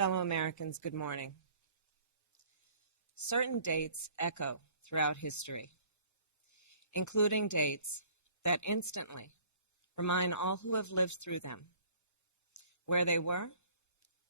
Fellow Americans, good morning. Certain dates echo throughout history, including dates that instantly remind all who have lived through them where they were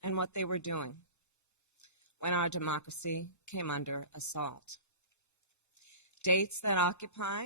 and what they were doing when our democracy came under assault. Dates that occupy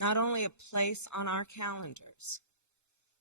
not only a place on our calendars,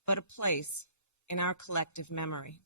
but a place in our collective memory.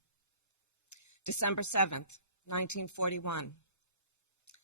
December 7th, 1941,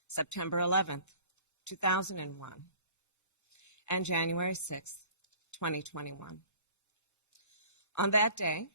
September 11th, 2001, and January 6th, 2021. On that day,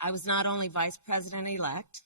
I was not only Vice President-elect,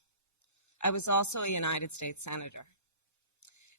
I was also a United States Senator.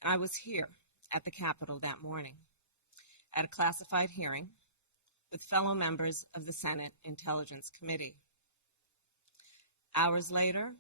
And I was here at the Capitol that morning at a classified hearing with fellow members of the Senate Intelligence Committee. Hours later,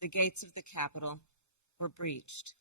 the gates of the Capitol were breached.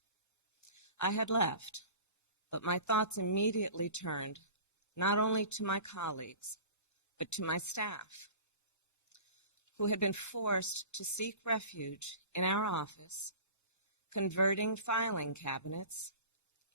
I had left, but my thoughts immediately turned not only to my colleagues, but to my staff, who had been forced to seek refuge in our office, converting filing cabinets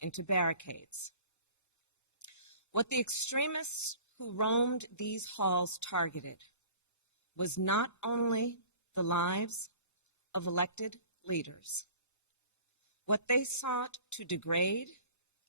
into barricades. What the extremists who roamed these halls targeted was not only the lives of elected leaders. What they sought to degrade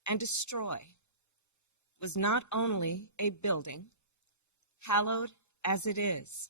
and destroy was not only a building, hallowed as it is.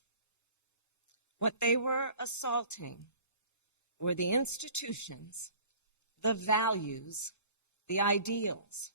What they were assaulting were the institutions, the values, the ideals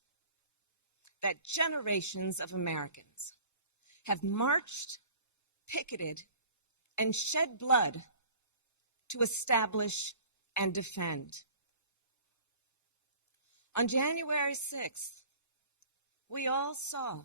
that generations of Americans have marched, picketed, and shed blood to establish and defend. On January 6th, we all saw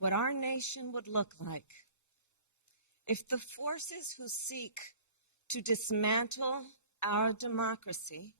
what our nation would look like if the forces who seek to dismantle our democracy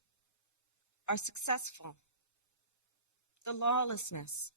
are successful. The lawlessness,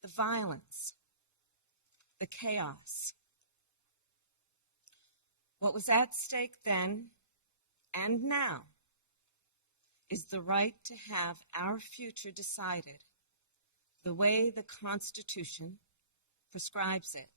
the violence, the chaos. What was at stake then and now is the right to have our future decided the way the Constitution prescribes it,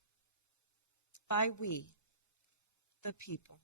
by we, the people,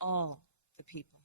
all the people.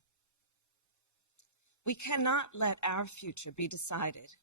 We cannot let our future be decided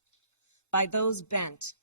by those bent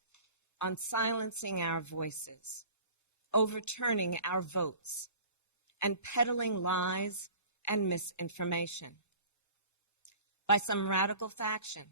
on silencing our voices, overturning our votes, and peddling lies and misinformation by some radical faction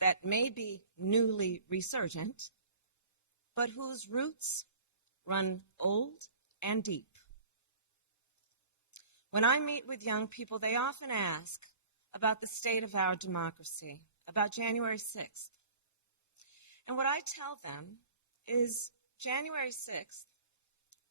that may be newly resurgent, but whose roots run old and deep. When I meet with young people, they often ask about the state of our democracy, about January 6th. And what I tell them is January 6th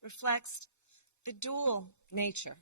reflects the dual nature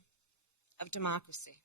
of democracy,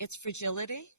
its fragility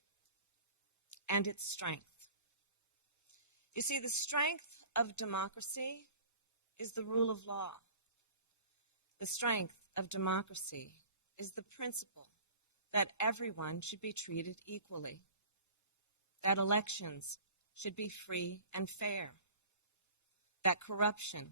and its strength. You see, the strength of democracy is the rule of law. The strength of democracy is the principle that everyone should be treated equally, that elections should be free and fair, that corruption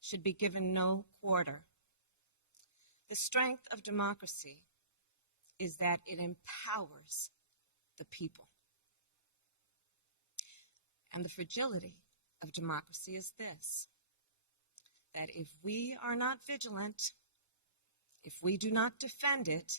should be given no quarter. The strength of democracy is that it empowers the people. And the fragility of democracy is this, that if we are not vigilant, if we do not defend it,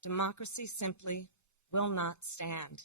democracy simply will not stand.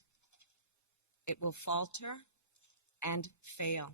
It will falter and fail.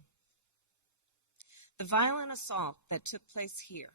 The violent assault that took place here,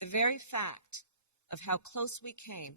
the very fact of how close we came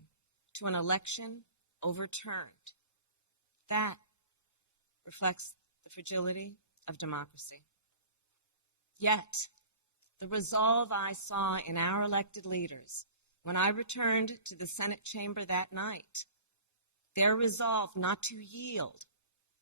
to an election overturned, that reflects the fragility of democracy. Yet, the resolve I saw in our elected leaders when I returned to the Senate chamber that night, their resolve not to yield,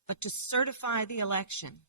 but to certify the election,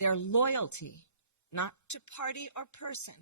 their loyalty not to party or person,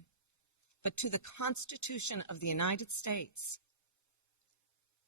but to the Constitution of the United States.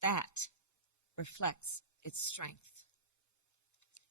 That reflects its strength.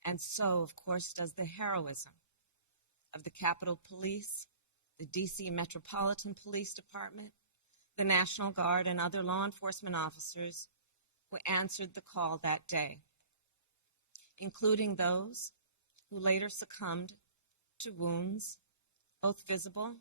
And so, of course, does the heroism of the Capitol Police, the D.C. Metropolitan Police Department, the National Guard, and other law enforcement officers who answered the call that day, including those who later succumbed to wounds, both visible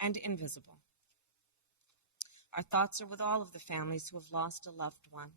and invisible. Our thoughts are with all of the families who have lost a loved one.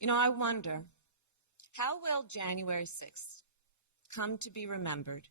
You know, I wonder, how will January 6th come to be remembered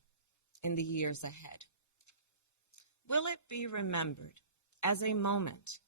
in the years ahead? Will it be remembered as a moment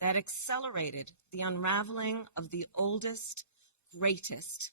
that accelerated the unraveling of the oldest, greatest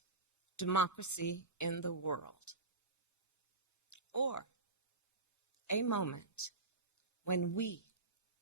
democracy in the world? Or a moment when we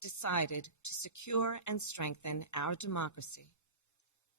decided to secure and strengthen our democracy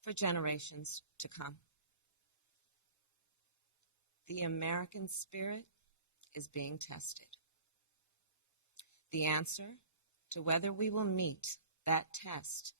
for generations to come? The American spirit is being tested. The answer to whether we will meet that test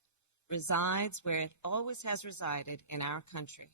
resides where it always has resided in our country,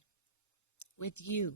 with you,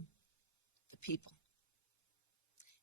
the people.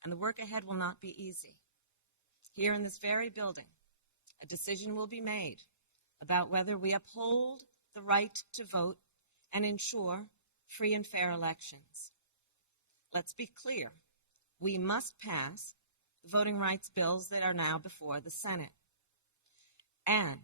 And the work ahead will not be easy. Here in this very building, a decision will be made about whether we uphold the right to vote and ensure free and fair elections. Let's be clear. We must pass the voting rights bills that are now before the Senate. And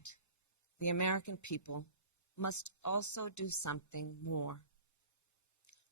the American people must also do something more.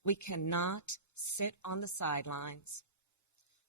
We cannot sit on the sidelines.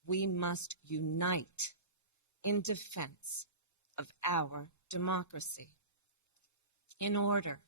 We must unite in defense of our democracy in order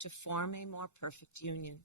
to form a more perfect union,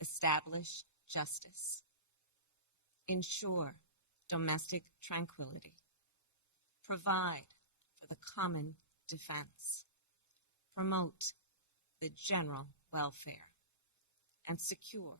establish justice, ensure domestic tranquility, provide for the common defense, promote the general welfare, and secure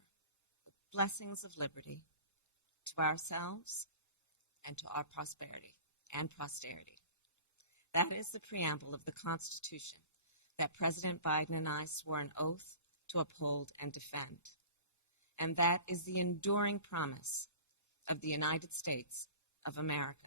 the blessings of liberty to ourselves and to our prosperity and posterity. That is the preamble of the Constitution that President Biden and I swore an oath to uphold and defend. And that is the enduring promise of the United States of America.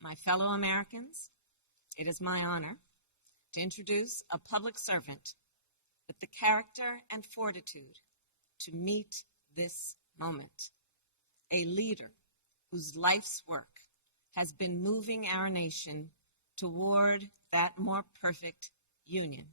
My fellow Americans, it is my honor to introduce a public servant with the character and fortitude to meet this moment, a leader whose life's work has been moving our nation toward that more perfect union,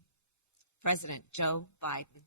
President Joe Biden.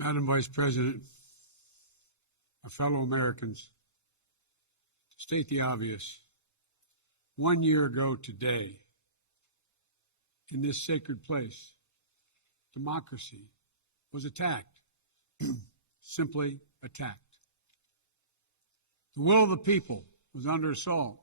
Madam Vice President, my fellow Americans, to state the obvious, 1 year ago today, in this sacred place, democracy was attacked, simply attacked. The will of the people was under assault.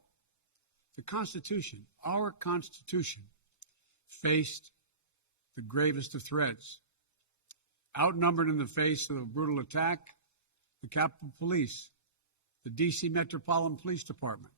The Constitution, our Constitution, faced the gravest of threats. Outnumbered in the face of a brutal attack, the Capitol Police, the D.C. Metropolitan Police Department,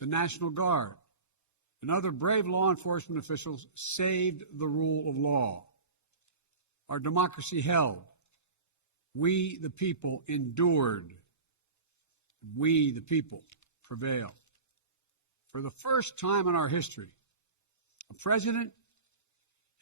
the National Guard, and other brave law enforcement officials saved the rule of law. Our democracy held. We, the people, endured. We, the people, prevailed. For the first time in our history, a president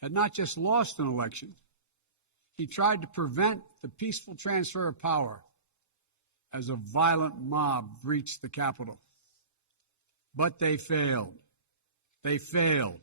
had not just lost an election, he tried to prevent the peaceful transfer of power as a violent mob breached the Capitol. But they failed. They failed.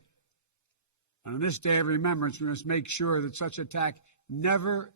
And on this day of remembrance, we must make sure that such attack never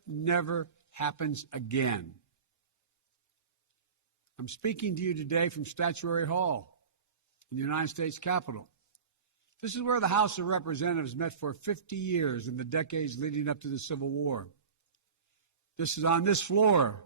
happens again. I'm speaking to you today from Statuary Hall in the United States Capitol. This is where the House of Representatives met for 50 years in the decades leading up to the Civil War. This is on this floor.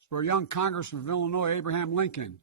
It's where young Congressman from Illinois, Abraham Lincoln,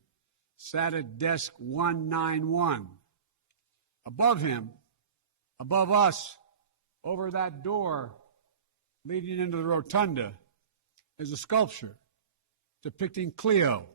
sat at desk 191 Above him, above us, over that door leading into the rotunda, is a sculpture depicting Cleo,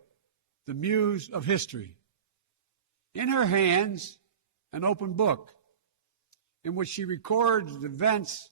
the muse of history. In her hands, an open book in which she records the events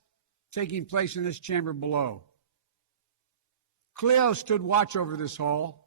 taking place in this chamber below. Cleo stood watch over this hall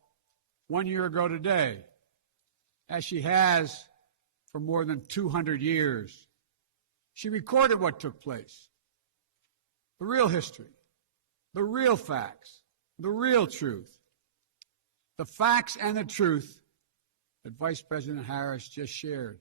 1 year ago today, as she has for more than 200 years. She recorded what took place, the real history, the real facts, the real truth, the facts and the truth that Vice President Harris just shared,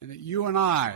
and that you and I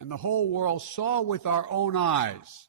and the whole world saw with our own eyes.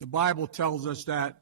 The Bible tells us that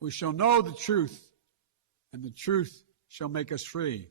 we shall know the truth, and the truth shall make us free.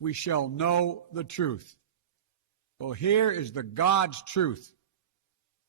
We shall know the truth. Well, here is the God's truth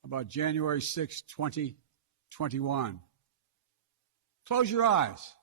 about January 6, 2021. Close your eyes.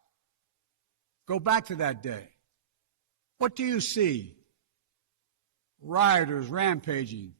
Go back to that day. What do you see? Rioters rampaging,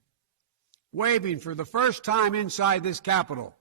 waving for the first time inside this Capitol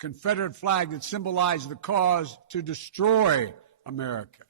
Confederate flag that symbolized the cause to destroy America,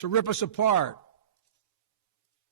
to rip us apart.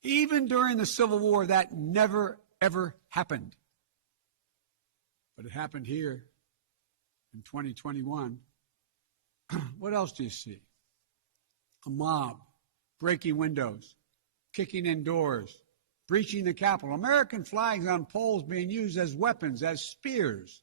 Even during the Civil War, that never, ever happened. But it happened here in 2021. What else do you see? A mob breaking windows, kicking in doors, breaching the Capitol. American flags on poles being used as weapons, as spears.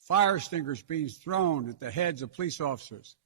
Fire extinguishers being thrown at the heads of police officers.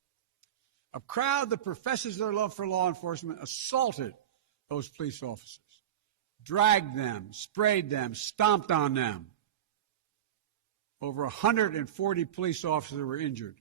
A crowd that professes their love for law enforcement assaulted those police officers, dragged them, sprayed them, stomped on them. Over 140 police officers were injured.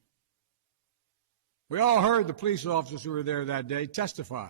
We all heard the police officers who were there that day testify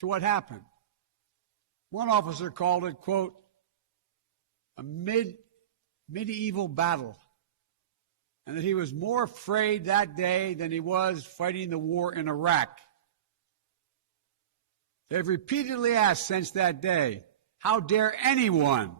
to what happened. One officer called it, quote, a medieval battle, and that he was more afraid that day than he was fighting the war in Iraq. They've repeatedly asked since that day, how dare anyone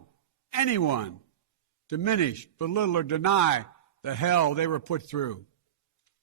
diminish, belittle, or deny the hell they were put through.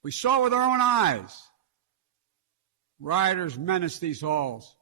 We saw with our own eyes. Rioters menaced these halls,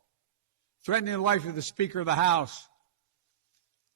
threatening the life of the Speaker of the House,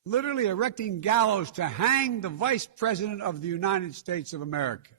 literally erecting gallows to hang the Vice President of the United States of America.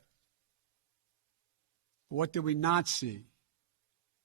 But what did we not see?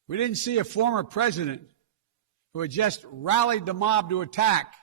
We didn't see a former president who had just rallied the mob to attack,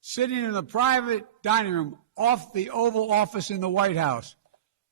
sitting in the private dining room off the Oval Office in the White House,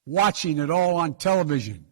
watching it all on television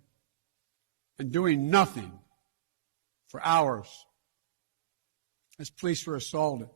and doing nothing for hours as police were assaulted,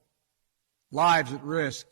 lives at risk,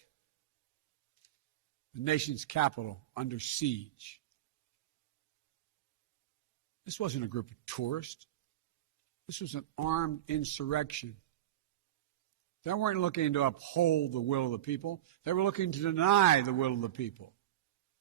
the nation's capital under siege. This wasn't a group of tourists. This was an armed insurrection. They weren't looking to uphold the will of the people. They were looking to deny the will of the people.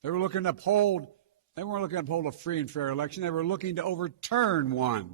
They weren't looking to uphold a free and fair election. They were looking to overturn one.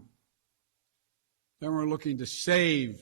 They were looking to save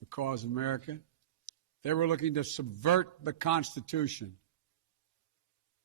the cause of America. They were looking to subvert the Constitution.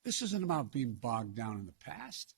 This isn't about being bogged down in the past.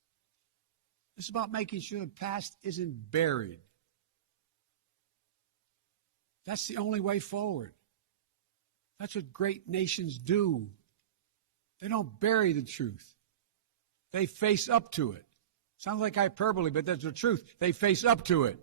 This is about making sure the past isn't buried. That's the only way forward. That's what great nations do. They don't bury the truth. They face up to it. Sounds like hyperbole, but that's the truth. They face up to it.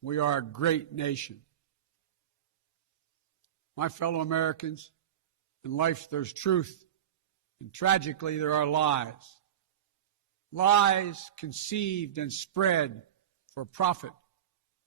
We are a great nation. My fellow Americans, in life there's truth, and tragically there are lies. Lies conceived and spread for profit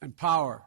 and power.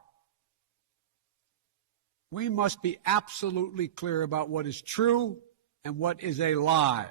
We must be absolutely clear about what is true and what is a lie.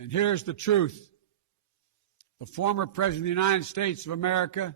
And here's the truth. The former President of the United States of America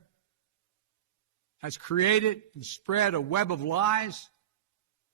has created and spread a web of lies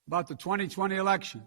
about the 2020 election.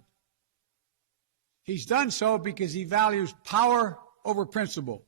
He's done so because he values power over principle,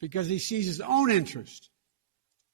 because he sees his own interest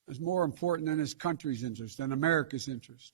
is more important than his country's interest, than America's interest.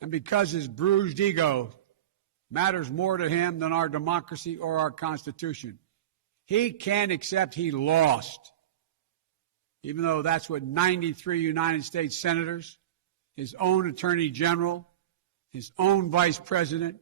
And because his bruised ego matters more to him than our democracy or our Constitution, he can't accept he lost, even though that's what 93 United States senators, his own attorney general, his own vice president,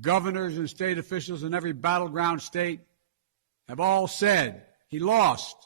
governors and state officials in every battleground state have all said he lost.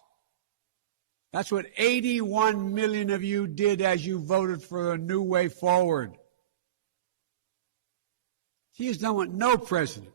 That's what 81 million of you did as you voted for a new way forward. He has done what no president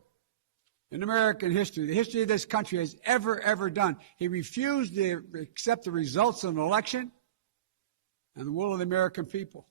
in American history, the history of this country, has ever done. He refused to accept the results of an election and the will of the American people.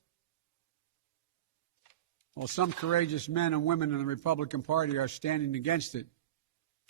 Well, some courageous men and women in the Republican Party are standing against it,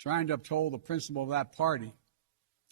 trying to uphold the principle of that party.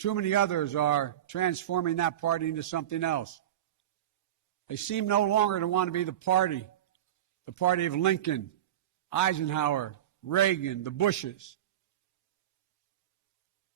Too many others are transforming that party into something else. They seem no longer to want to be the party of Lincoln, Eisenhower, Reagan, the Bushes.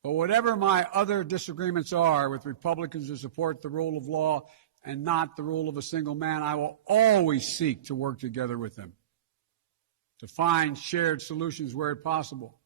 But whatever my other disagreements are with Republicans who support the rule of law and not the rule of a single man, I will always seek to work together with them to find shared solutions where possible.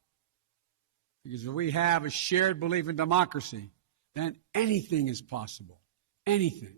Because if we have a shared belief in democracy, then anything is possible. Anything.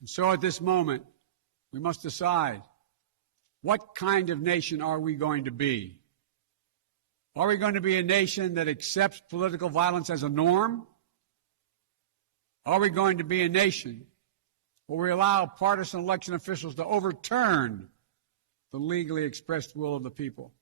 And so at this moment, we must decide, what kind of nation are we going to be? Are we going to be a nation that accepts political violence as a norm? Are we going to be a nation where we allow partisan election officials to overturn the legally expressed will of the people?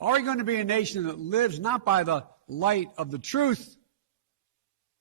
Are we going to be a nation that lives not by the light of the truth,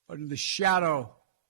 but in the shadow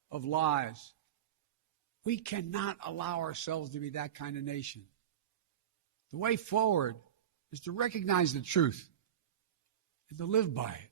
of lies? We cannot allow ourselves to be that kind of nation. The way forward is to recognize the truth and to live by it.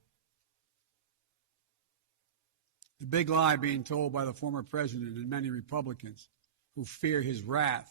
The big lie being told by the former president and many Republicans who fear his wrath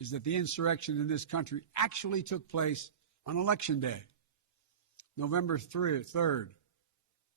is that the insurrection in this country actually took place on Election Day, November 3rd,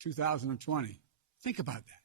2020. Think about that.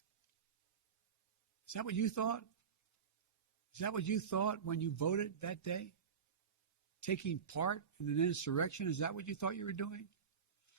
Is that what you thought? Is that what you thought when you voted that day? Taking part in an insurrection? Is that what you thought you were doing?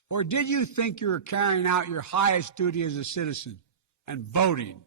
Or did you think you were carrying out your highest duty as a citizen and voting?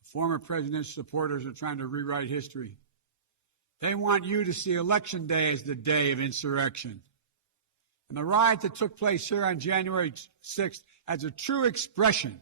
The former president's supporters are trying to rewrite history. They want you to see Election Day as the day of insurrection. And the riot that took place here on January 6th as a true expression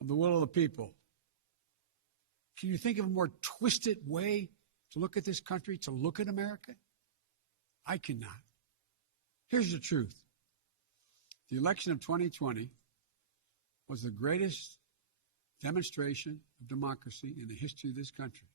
of the will of the people. Can you think of a more twisted way to look at this country, to look at America? I cannot. Here's the truth. The election of 2020 was the greatest demonstration of democracy in the history of this country.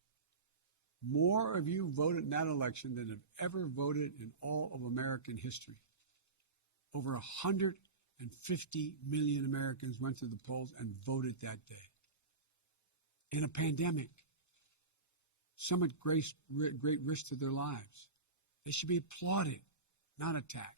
More of you voted in that election than have ever voted in all of American history. Over 150 million Americans went to the polls and voted that day. In a pandemic, some at great risk to their lives. They should be applauded, not attacked.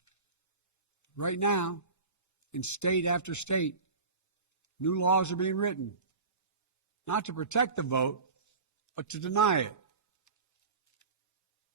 Right now, in state after state, new laws are being written, not to protect the vote, but to deny it.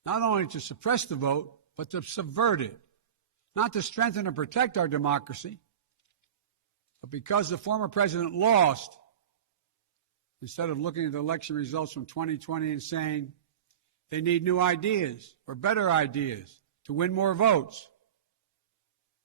Not only to suppress the vote, but to subvert it. Not to strengthen or protect our democracy, but because the former president lost, instead of looking at the election results from 2020 and saying they need new ideas or better ideas to win more votes,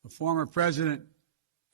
the former president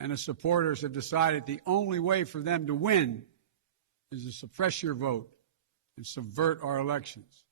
and his supporters have decided the only way for them to win is to suppress your vote and subvert our elections.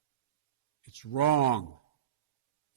It's wrong.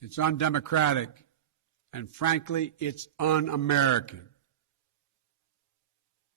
It's undemocratic. And frankly, it's un-American.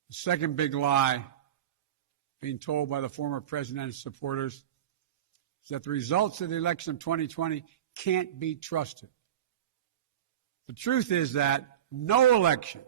The second big lie being told by the former president and his supporters is that the results of the election of 2020 can't be trusted. The truth is that no election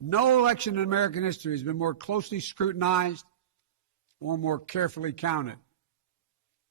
in American history has been more closely scrutinized or more carefully counted.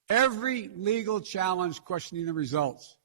Every legal challenge questioning the results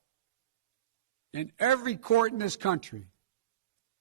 in every court in this country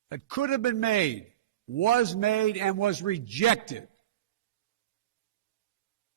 that could have been made was made and was rejected,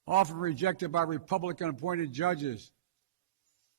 often rejected by Republican-appointed judges,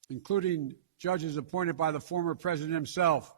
including judges appointed by the former president himself,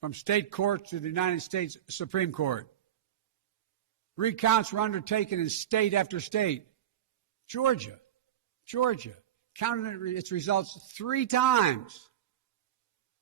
from state courts to the United States Supreme Court. Recounts were undertaken in state after state. Georgia counted its results 3 times,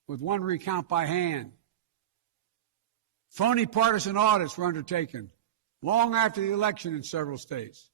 with 1 recount by hand. Phony partisan audits were undertaken long after the election in several states.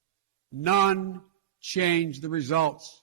None changed the results.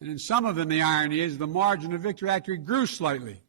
And in some of them, the irony is the margin of victory actually grew slightly.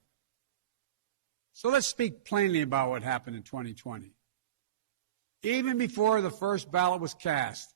So let's speak plainly about what happened in 2020. Even before the first ballot was cast,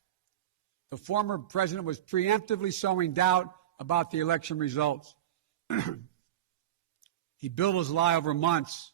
the former president was preemptively sowing doubt about the election results. He built his lie over months.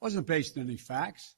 It wasn't based on any facts.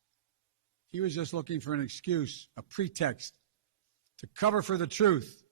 He was just looking for an excuse, a pretext, to cover for the truth.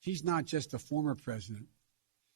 He's not just a former president.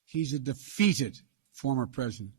He's a defeated former president.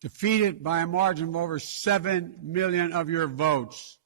Defeated by a margin of over 7 million of your votes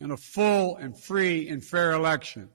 in a full and free and fair election.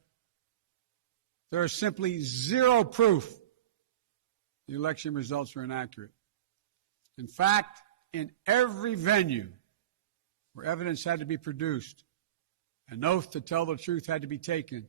There is simply zero proof the election results were inaccurate. In fact, in every venue where evidence had to be produced, an oath to tell the truth had to be taken,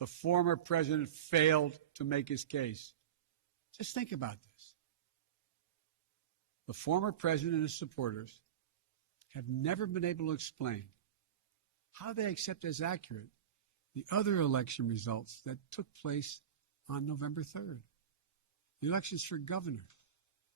the former president failed to make his case. Just think about this. The former president and his supporters have never been able to explain how they accept as accurate the other election results that took place on November 3rd. The elections for governor,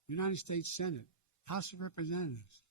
United States Senate, House of Representatives.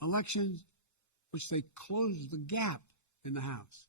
Elections which they closed the gap in the House.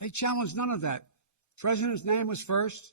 They challenged none of that. The president's name was first.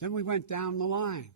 Then we went down the line.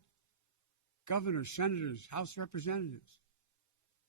Governors, senators, House of Representatives.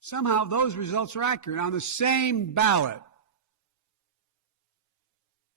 Somehow those results are accurate on the same ballot.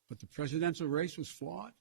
But the presidential race was flawed.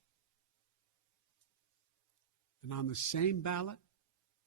And on the same ballot,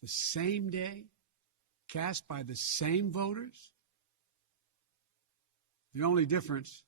the same day, cast by the same voters, the only difference,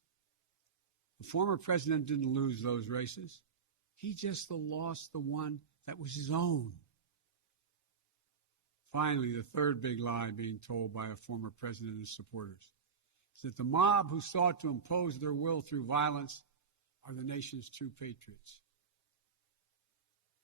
the former president didn't lose those races. He just lost the one that was his own. Finally, the third big lie being told by a former president and his supporters is that the mob who sought to impose their will through violence are the nation's true patriots.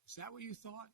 Is that what you thought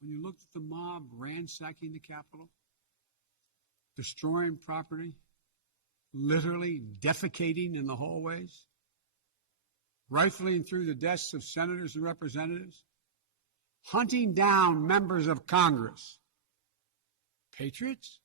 when you looked at the mob ransacking the Capitol, destroying property, literally defecating in the hallways, rifling through the desks of senators and representatives, hunting down members of Congress? Patriots?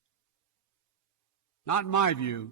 Not in my view.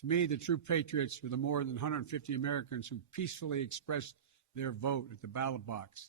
To me, the true patriots were the more than 150 Americans who peacefully expressed their vote at the ballot box.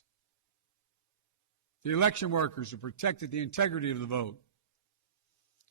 The election workers who protected the integrity of the vote.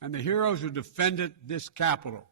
And the heroes who defended this Capitol.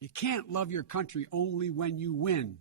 You can't love your country only when you win.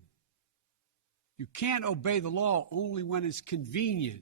You can't obey the law only when it's convenient.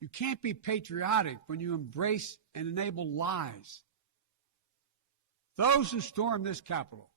You can't be patriotic when you embrace and enable lies. Those who stormed this Capitol,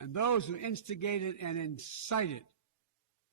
and those who instigated and incited,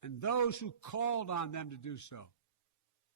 and those who called on them to do so,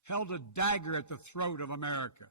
held a dagger at the throat of America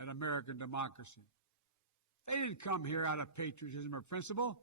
and American democracy. They didn't come here out of patriotism or principle.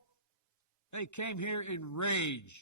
They came here in rage,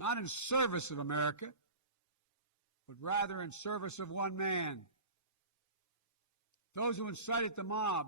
not in service of America, but rather in service of one man. Those who incited the mob,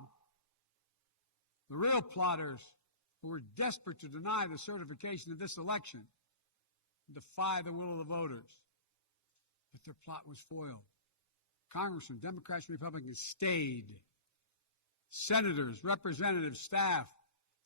the real plotters who were desperate to deny the certification of this election, and defy the will of the voters. But their plot was foiled. Congressmen, Democrats and Republicans stayed. Senators, representatives, staff,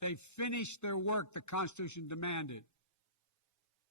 they finished their work the Constitution demanded.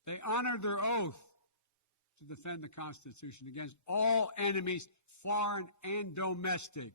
They honored their oath to defend the Constitution against all enemies, foreign and domestic.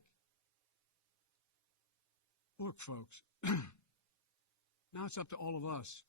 Look, folks, now it's up to all of us,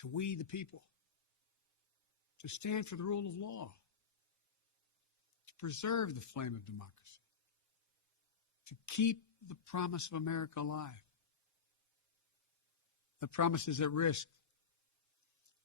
to we the people, to stand for the rule of law, preserve the flame of democracy, to keep the promise of America alive. The promise is at risk,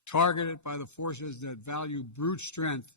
targeted by the forces that value brute strength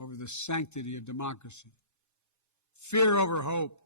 over the sanctity of democracy, fear over hope,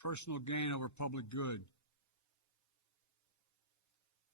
personal gain over public good.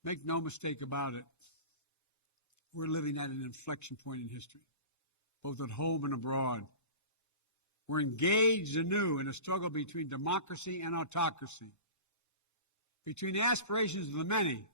Make no mistake about it, we're living at an inflection point in history, both at home and abroad. We're engaged anew in a struggle between democracy and autocracy, between the aspirations of the many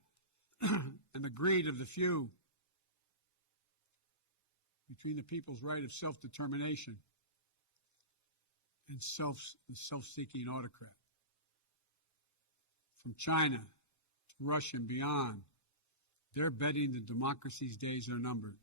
and the greed of the few, between the people's right of self-determination and the self-seeking autocrat. From China to Russia and beyond, they're betting that democracy's days are numbered.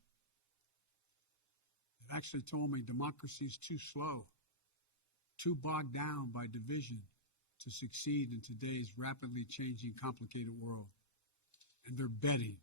They actually told me democracy's too slow, too bogged down by division to succeed in today's rapidly changing, complicated world. And they're betting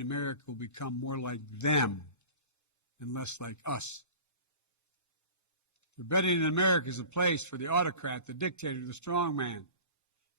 America will become more like them and less like us. They're betting America is a place for the autocrat, the dictator, the strongman.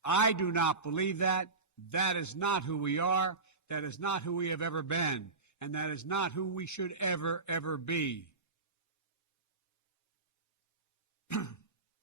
I do not believe that. That is not who we are. That is not who we have ever been. And that is not who we should ever, ever be.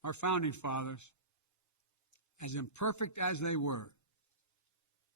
Our founding fathers, as imperfect as they were,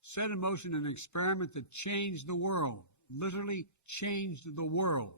set in motion an experiment that changed the world, literally changed the world.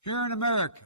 Here in America,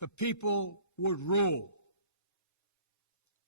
the people would rule.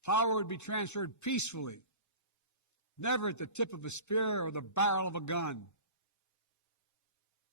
Power would be transferred peacefully, never at the tip of a spear or the barrel of a gun.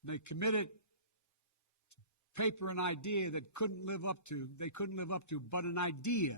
They committed to paper an idea that they couldn't live up to, but an idea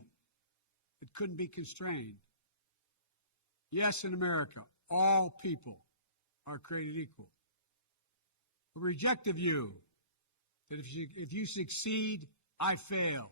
that couldn't be constrained. Yes, in America, all people are created equal. We reject the view that if you succeed, I fail.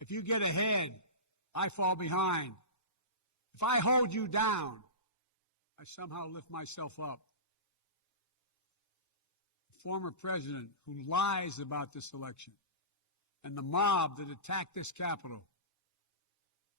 If you get ahead, I fall behind. If I hold you down, I somehow lift myself up. The former president who lies about this election and the mob that attacked this Capitol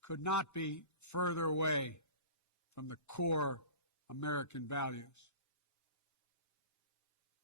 could not be further away from the core American values.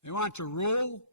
They want to rule,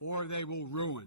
or they will ruin.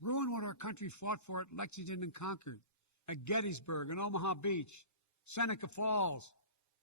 Ruin what our country fought for at Lexington and Concord, at Gettysburg and Omaha Beach, Seneca Falls,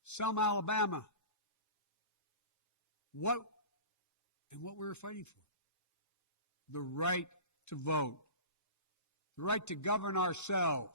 Selma, Alabama. What we were fighting for? The right to vote, the right to govern ourselves,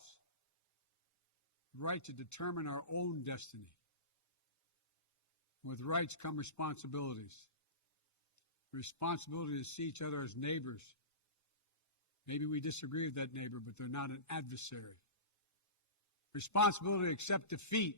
the right to determine our own destiny. With rights come responsibilities. The responsibility to see each other as neighbors. Maybe we disagree with that neighbor, but they're not an adversary. Responsibility to accept defeat.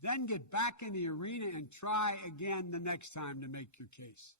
Then get back in the arena and try again the next time to make your case.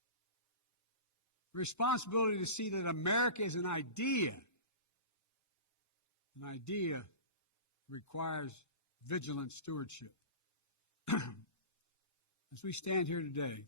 Responsibility to see that America is an idea. An idea requires vigilant stewardship. As we stand here today,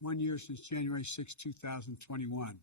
1 year since January 6, 2021,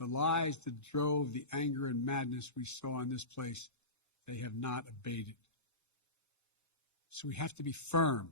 the lies that drove the anger and madness we saw in this place, they have not abated. So we have to be firm,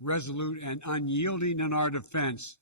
resolute, and unyielding in our defense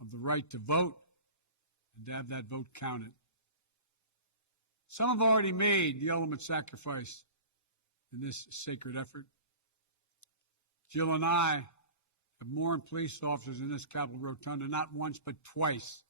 of the right to vote and to have that vote counted. Some have already made the ultimate sacrifice in this sacred effort. Jill and I have mourned police officers in this Capitol Rotunda not once but twice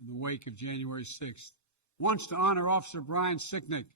in the wake of January 6th. Once to honor Officer Brian Sicknick,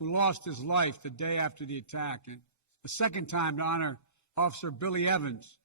who lost his life the day after the attack, and the second time to honor Officer Billy Evans,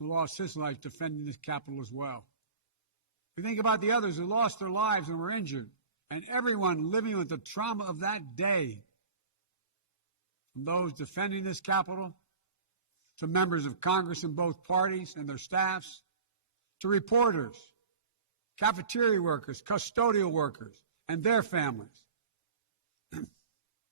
who lost his life defending this Capitol as well. We think about the others who lost their lives and were injured, and everyone living with the trauma of that day, from those defending this Capitol, to members of Congress in both parties and their staffs, to reporters, cafeteria workers, custodial workers, and their families.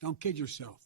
Don't kid yourself.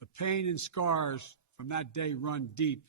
The pain and scars from that day run deep.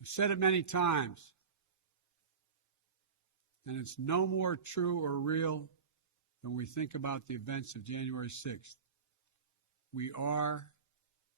I've said it many times, and it's no more true or real than we think about the events of January 6th. We are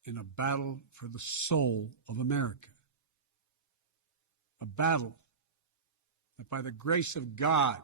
in a battle for the soul of America. A battle that by the grace of God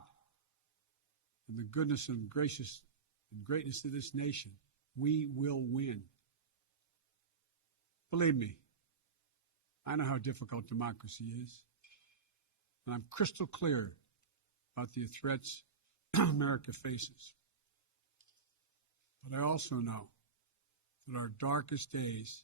and the goodness and gracious and greatness of this nation, we will win. Believe me, I know how difficult democracy is, and I'm crystal clear about the threats America faces. But I also know that our darkest days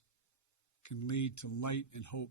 can lead to light and hope.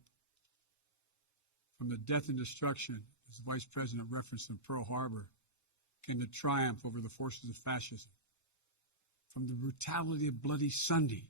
From the death and destruction, as the Vice President referenced in Pearl Harbor, came the triumph over the forces of fascism. From the brutality of Bloody Sunday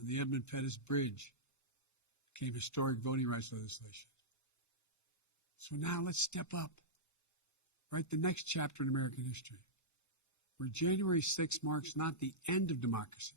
on the Edmund Pettus Bridge came historic voting rights legislation. So now let's step up, write the next chapter in American history, where January 6th marks not the end of democracy,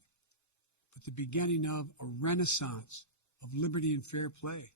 but the beginning of a renaissance of liberty and fair play.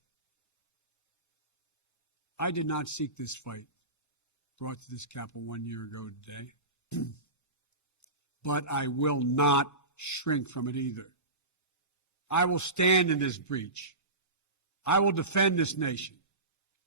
I did not seek this fight brought to this Capitol 1 year ago today, but I will not shrink from it either. I will stand in this breach. I will defend this nation,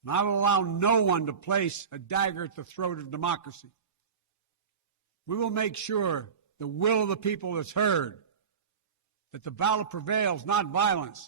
and I will allow no one to place a dagger at the throat of democracy. We will make sure the will of the people is heard, that the ballot prevails, not violence,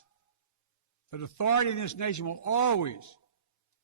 that authority in this nation will always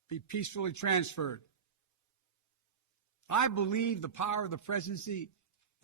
be peacefully transferred. I believe the power of the presidency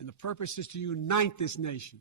and the purpose is to unite this nation,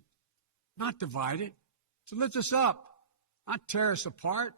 not divide it, to lift us up, not tear us apart.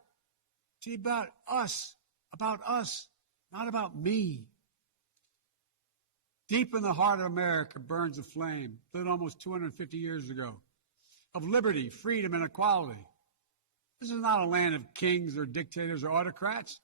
To be about us, not about me. Deep in the heart of America burns a flame, lit almost 250 years ago, of liberty, freedom, and equality. This is not a land of kings or dictators or autocrats.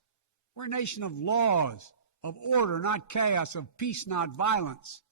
We're a nation of laws, of order, not chaos, of peace, not violence.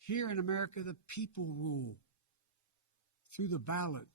Here in America, the people rule through the ballot,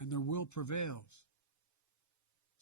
and their will prevails.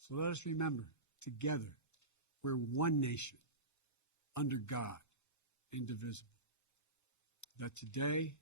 So let us remember, together, we're one nation, under God, indivisible. That today,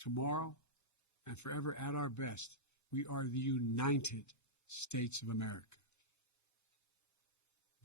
tomorrow, and forever at our best, we are the United States of America.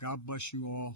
God bless you all.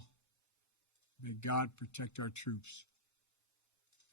May God protect our troops.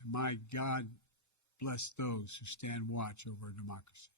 And may God bless those who stand watch over our democracy.